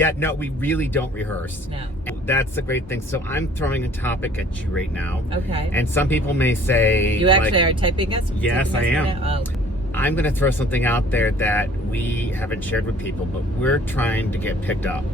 Yeah, no, we really don't rehearse. No. That's the great thing. So I'm throwing a topic at you right now. Okay. And some people may say... You actually are typing us? Yes, I am. Oh. I'm going to throw something out there that we haven't shared with people, but we're trying to get picked up.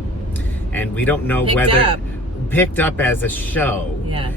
And we don't know whether... Picked up as a show. Yes.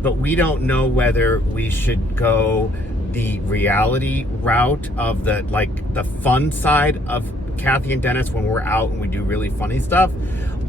But we don't know whether we should go the reality route of the fun side of Kathy and Dennis when we're out and we do really funny stuff,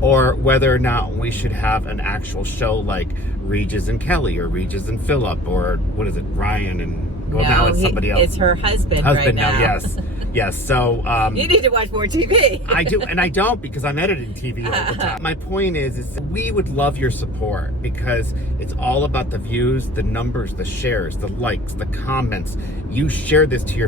or whether or not we should have an actual show like Regis and Kelly or Regis and Philip, or what is it, Ryan and now it's somebody else. It's her husband right now. Yes. Yes. So you need to watch more TV. I do, and I don't, because I'm editing TV all the time. My point is we would love your support, because it's all about the views, the numbers, the shares, the likes, the comments. You share this to your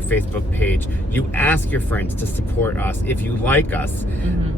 Facebook page. You ask your friends to support us. If you like us,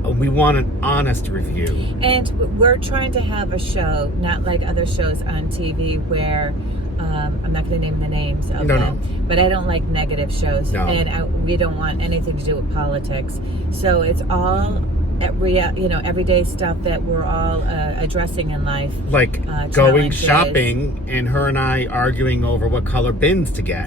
we want an honest review. And we're trying to have a show, not like other shows on TV where I'm not going to name the names of them, but I don't like negative shows, and we don't want anything to do with politics. So it's all everyday stuff that we're all addressing in life, like going shopping and her and I arguing over what color bins to get,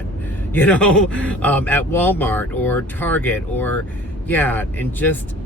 at Walmart or Target, or and just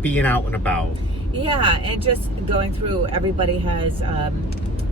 being out and about. Yeah, and just going through. Everybody has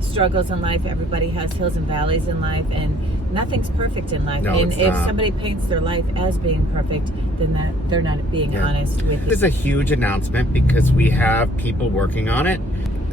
struggles in life. Everybody has hills and valleys in life, and nothing's perfect in life. No, and it's if not. Somebody paints their life as being perfect, then they're not being honest with you. This is a huge announcement, because we have people working on it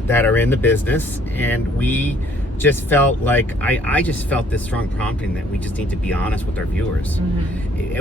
that are in the business, and we just felt like I just felt this strong prompting that we just need to be honest with our viewers.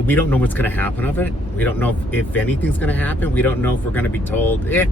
We don't know what's going to happen of it. We don't know if anything's going to happen. We don't know if we're going to be told it.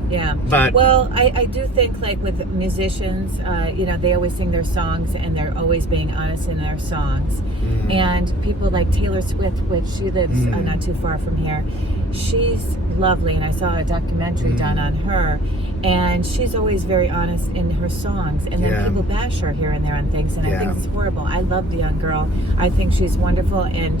Yeah, but I do think, like with musicians, they always sing their songs, and they're always being honest in their songs. And people like Taylor Swift, which she lives not too far from here, she's lovely, and I saw a documentary done on her, and she's always very honest in her songs. And then people bash her here and there on things, and I think it's horrible. I love the young girl. I think she's wonderful, and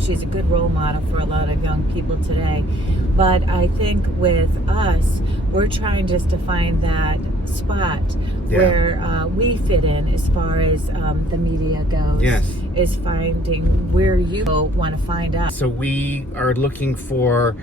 she's a good role model for a lot of young people today. But I think with us, we're trying just to find that spot where we fit in as far as the media goes. Yes. Is finding where you want to find us. So we are looking for,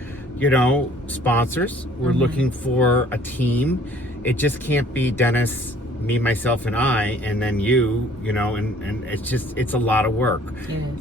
sponsors. We're looking for a team. It just can't be Dennis, me, myself, and I, and then you, and it's a lot of work.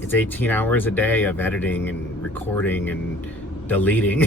It's 18 hours a day of editing and recording and deleting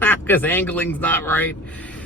because angling's not right.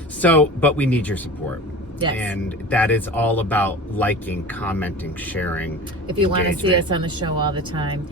So, but we need your support. Yes. And that is all about liking, commenting, sharing. If you want to see us on the show all the time,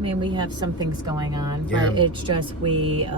we have some things going on, but it's just we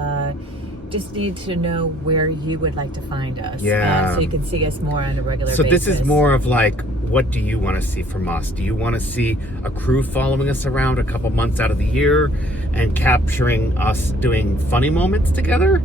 just need to know where you would like to find us. So you can see us more on a regular basis. So this is more of like, what do you want to see from us? Do you want to see a crew following us around a couple months out of the year and capturing us doing funny moments together?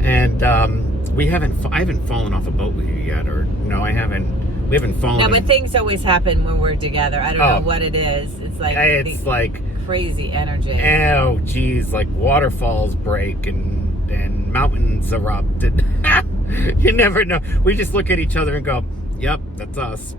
And I haven't fallen off a boat with you yet, or no, I haven't. We haven't fallen. No, but things always happen when we're together. I don't know what it is. It's like crazy energy. Oh, geez, like waterfalls break and mountains erupt. And you never know. We just look at each other and go, "Yep, that's us."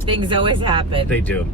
Things always happen. They do.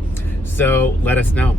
So let us know,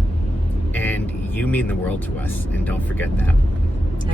and you mean the world to us. And don't forget that,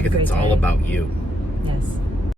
because it's all about you. Yes.